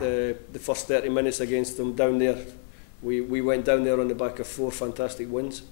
the first 30 minutes against them down there. We went down there on the back of 4 fantastic wins,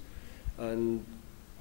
and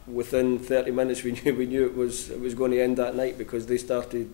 within 30 minutes we knew it was going to end that night, because they started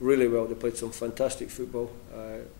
really well. They played some fantastic football,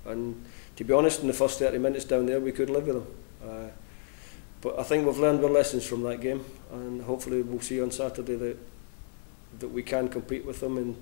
and to be honest, in the first 30 minutes down there we could live with them. But I think we've learned our lessons from that game, and hopefully we'll see on Saturday that we can compete with them. And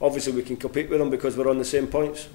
obviously we can compete with them because we're on the same points.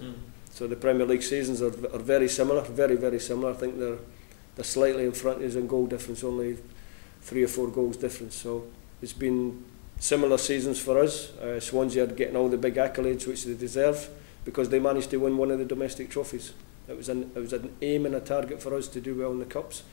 So the Premier League seasons are very similar, very similar. I think they're slightly in front of us in goal difference, only 3 or 4 goals difference. So it's been similar seasons for us. Swansea are getting all the big accolades which they deserve because they managed to win one of the domestic trophies. It was an aim and a target for us to do well in the cups.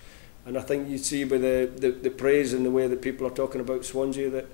And I think you see by the praise and the way that people are talking about Swansea that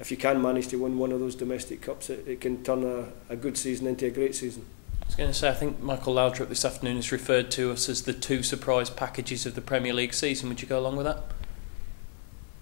if you can manage to win one of those domestic cups, it can turn a good season into a great season. I was going to say, I think Michael Laudrup this afternoon has referred to us as the 2 surprise packages of the Premier League season. Would you go along with that?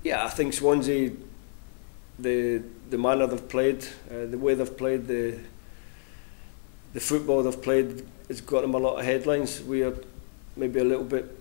Yeah, I think Swansea, the manner they've played, the way they've played, the football they've played has got them a lot of headlines. We are maybe a little bit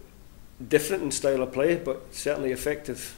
different in style of play, but certainly effective.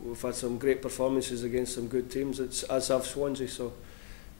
We've had some great performances against some good teams, as have Swansea. So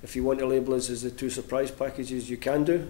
if you want to label us as the 2 surprise packages, you can do.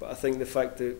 But I think the fact that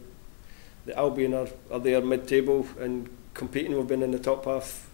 the Albion are there mid-table and competing, we've been in the top half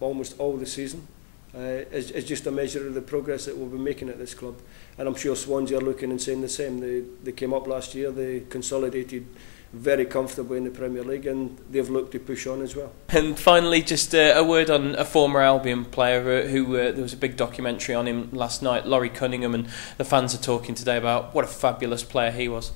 almost all the season, is just a measure of the progress that we'll be making at this club. And I'm sure Swansea are looking and saying the same. They came up last year, they consolidated very comfortably in the Premier League, and they've looked to push on as well. And finally, just a word on a former Albion player who there was a big documentary on him last night, Laurie Cunningham, and the fans are talking today about what a fabulous player he was.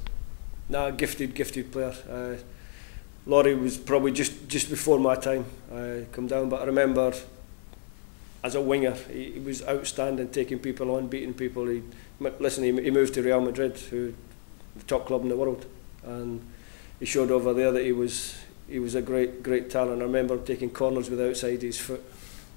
Gifted player. Laurie was probably just before my time come down, but I remember as a winger he was outstanding, taking people on, beating people. He moved to Real Madrid, who the top club in the world, and he showed over there that he was a great talent. I remember him taking corners with outside his foot,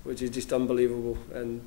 which is just unbelievable. And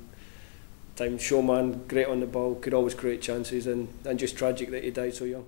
showman, great on the ball, could always create chances, and just tragic that he died so young.